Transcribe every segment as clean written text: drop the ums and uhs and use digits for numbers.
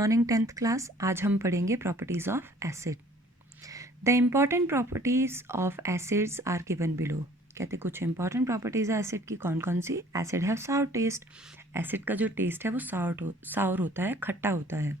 Morning 10th class. आज हम पढ़ेंगे properties of acid. The important properties of acids are given below. कहते कुछ इंपॉर्टेंट प्रॉपर्टीज़ है एसिड की। कौन कौन सी? Acid have sour taste. Acid का जो टेस्ट है वो साउर होता है, खट्टा होता है।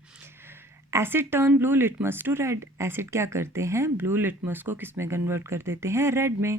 Acid turn blue litmus to red. Acid क्या करते हैं? ब्लू लिटमस को किस में कन्वर्ट कर देते हैं? रेड में।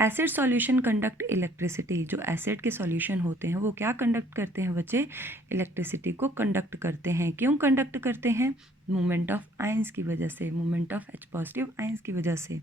Acid solution conduct electricity. जो एसिड के सॉल्यूशन होते हैं वो क्या कंडक्ट करते हैं बच्चे? इलेक्ट्रिसिटी को कंडक्ट करते हैं। क्यों कंडक्ट करते हैं? मूवमेंट ऑफ आयंस की वजह से, movement of H positive ions की वजह से।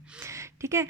ठीक है।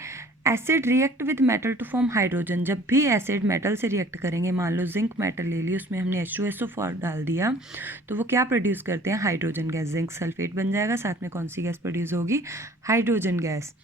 Acid react with metal to form hydrogen. जब भी एसिड मेटल से रिएक्ट करेंगे, मान लो जिंक मेटल ले ली, उसमें हमने H2SO4 डाल दिया, तो वो क्या प्रोड्यूस करते हैं? Hydrogen gas. जिंक सल्फेट बन जाएगा, साथ में कौन सी गैस प्रोड्यूस होगी? Hydrogen gas.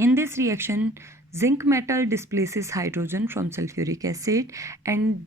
In this reaction, zinc metal displaces hydrogen from sulfuric acid, and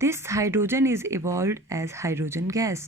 this hydrogen is evolved as hydrogen gas.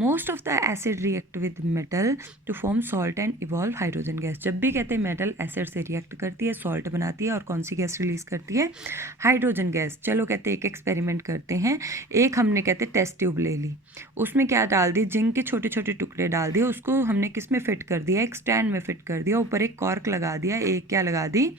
Most of the acid react with metal to form salt and evolve hydrogen gas. जब भी कहते हैं metal acid से react करती है, salt बनाती है और कौन सी गैस रिलीज करती है? Hydrogen gas. चलो कहते हैं एक एक्सपेरिमेंट करते हैं। एक हमने कहते टेस्ट ट्यूब ले ली, उसमें क्या डाल दी? जिंक के छोटे छोटे टुकड़े डाल दिए, उसको हमने किस में फिट कर दिया? एक स्टैंड में फिट कर दिया, ऊपर एक कॉर्क लगा दिया, एक क्या लगा दी?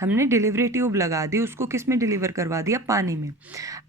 हमने डिलीवरी ट्यूब लगा दी, उसको किस में डिलीवर करवा दिया? पानी में।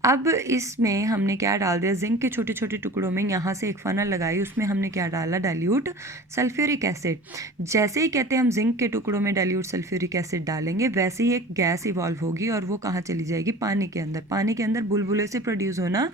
अब इसमें हमने क्या डाल दिया? जिंक के छोटे छोटे टुकड़ों में यहाँ से एक फनल लगाई, उसमें हमने क्या डाला? Dilute sulphuric acid. जैसे ही कहते हैं हम जिंक के टुकड़ों में डाइल्यूट सल्फ्यूरिक एसिड डालेंगे, वैसे ही एक गैस इवॉल्व होगी और वो कहाँ चली जाएगी? पानी के अंदर। पानी के अंदर बुलबुले से प्रोड्यूस होना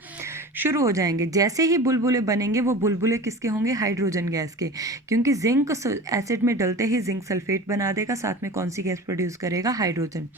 शुरू हो जाएंगे। जैसे ही बुलबुले बनेंगे, वो बुलबुले किसके होंगे? हाइड्रोजन गैस के, क्योंकि जिंक एसिड में डलते ही जिंक सल्फेट बना देगा, साथ में कौन सी गैस प्रोड्यूस करेगा? हाइड्रोजन।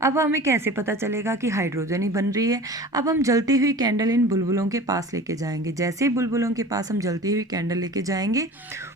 अब हमें कैसे पता चलेगा कि हाइड्रोजन ही बन रही है? अब हम जलती हुई कैंडल इन बुलबुलों के पास लेके जाएंगे। जैसे ही बुलबुलों के पास हम जलती हुई कैंडल लेके जाएंगे,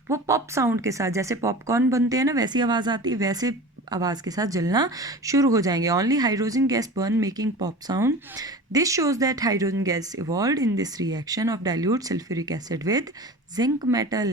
वो पॉप साउंड के साथ, जैसे पॉपकॉर्न बनते हैं ना, वैसी आवाज़ आती है, वैसे आवाज़ के साथ जलना शुरू हो जाएंगे। Only hydrogen gas burn making pop sound. This shows that hydrogen gas evolved in this reaction of dilute sulfuric acid with zinc metal.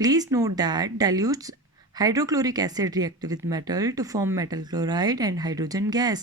Please note that dilute hydrochloric acid react with metal to form metal chloride and hydrogen gas.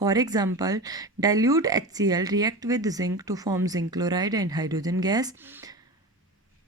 For example, dilute HCl react with zinc to form zinc chloride and hydrogen gas.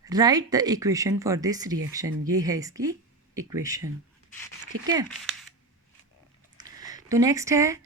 Write the equation for this reaction. ये है इसकी equation. ठीक है। तो next है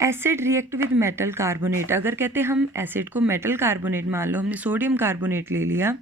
acid react with metal carbonate. अगर कहते हैं हम एसिड को मेटल कार्बोनेट, मान लो हमने सोडियम कार्बोनेट ले लिया,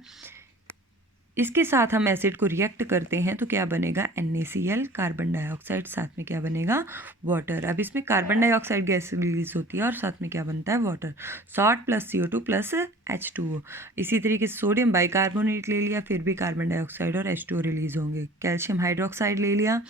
इसके साथ हम एसिड को रिएक्ट करते हैं तो क्या बनेगा? NaCl, कार्बन डाइऑक्साइड, साथ में क्या बनेगा? वाटर। अब इसमें कार्बन डाइऑक्साइड गैस रिलीज होती है और साथ में क्या बनता है? Water. Salt plus CO2 plus H2O। इसी तरीके से सोडियम बाइकार्बोनेट ले लिया, फिर भी कार्बन डाइऑक्साइड और H2O रिलीज होंगे। कैल्शियम हाइड्रोक्साइड ले लिया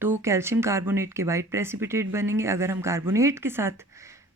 तो कैल्शियम कार्बोनेट के वाइट प्रेसिपिटेट बनेंगे। अगर हम कार्बोनेट के साथ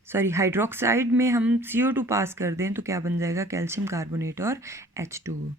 हाइड्रोक्साइड में हम CO2 पास कर दें तो क्या बन जाएगा? कैल्शियम कार्बोनेट और H2O।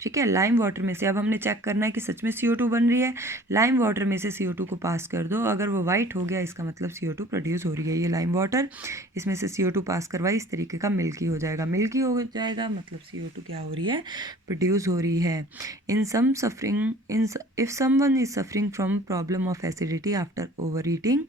ठीक है। लाइम वाटर में से अब हमने चेक करना है कि सच में CO2 बन रही है। लाइम वाटर में से CO2 को पास कर दो, अगर वो वाइट हो गया इसका मतलब CO2 प्रोड्यूस हो रही है। ये लाइम वाटर, इसमें से CO2 पास करवाई, इस तरीके का मिल्की हो जाएगा। मिल्की हो जाएगा मतलब CO2 क्या हो रही है? प्रोड्यूस हो रही है। If someone is suffering from problem of acidity after over eating,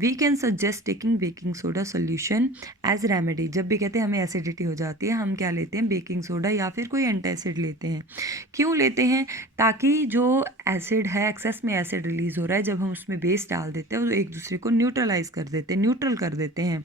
we can suggest taking baking soda solution as remedy. जब भी कहते हैं हमें एसिडिटी हो जाती है, हम क्या लेते हैं? बेकिंग सोडा या फिर कोई एंटासिड लेते हैं। क्यों लेते हैं? ताकि जो एसिड है, एक्सेस में एसिड रिलीज हो रहा है, जब हम उसमें बेस डाल देते हैं तो एक दूसरे को न्यूट्रलाइज कर देते हैं, न्यूट्रल कर देते हैं।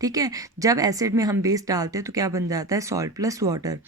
ठीक है। जब एसिड में हम बेस डालते हैं तो क्या बन जाता है? Salt plus water.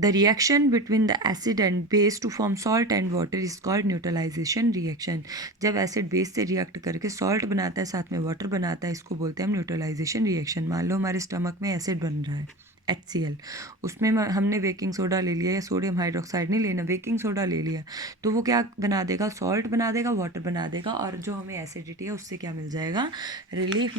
The reaction between the acid and base to form salt and water is called neutralisation reaction. जब एसिड बेस से रिएक्ट करके सॉल्ट बनाता है, साथ में वाटर बनाता है, इसको बोलते हैं हम न्यूट्रलाइजेशन रिएक्शन। मान लो हमारे स्टमक में एसिड बन रहा है HCl, उसमें हमने बेकिंग सोडा ले लिया, या सोडियम हाइड्रोक्साइड नहीं लेना, बेकिंग सोडा ले लिया, तो वो क्या बना देगा? सॉल्ट बना देगा, वाटर बना देगा, और जो हमें एसिडिटी है उससे क्या मिल जाएगा? रिलीफ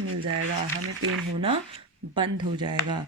मिल जाएगा, हमें पेन होना बंद हो जाएगा।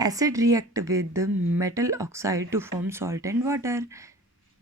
Acid react with metal oxide to form salt and water.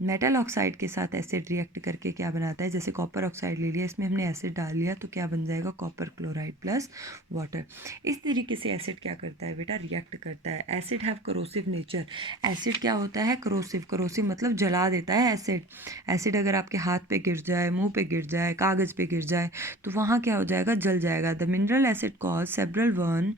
Metal oxide के साथ एसिड रिएक्ट करके क्या बनाता है? जैसे कॉपर ऑक्साइड ले लिया, इसमें हमने एसिड डाल लिया तो क्या बन जाएगा? Copper chloride plus water. इस तरीके से एसिड क्या करता है बेटा? रिएक्ट करता है। Acid have corrosive nature. Acid क्या होता है? करोसिव। करोसिव मतलब जला देता है एसिड। एसिड अगर आपके हाथ पे गिर जाए, मुंह पे गिर जाए, कागज़ पे गिर जाए, तो वहाँ क्या हो जाएगा? जल जाएगा। The mineral acid cause several burn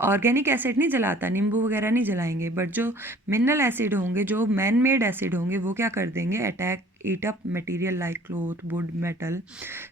organic acid नहीं जलाता, नींबू वगैरह नहीं जलाएंगे, बट जो मिनरल एसिड होंगे, जो मैन मेड एसिड होंगे, वो क्या कर देंगे, attack eat up material like cloth, wood, metal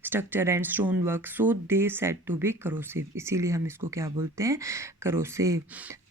structure and stone work, so they said to be corrosive. इसीलिए हम इसको क्या बोलते हैं, करोसिव।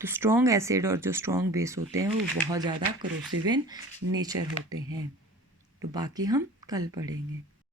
तो स्ट्रॉन्ग एसिड और जो स्ट्रॉन्ग बेस होते हैं वो बहुत ज़्यादा करोसिव इन नेचर होते हैं। तो बाकी हम कल पढ़ेंगे।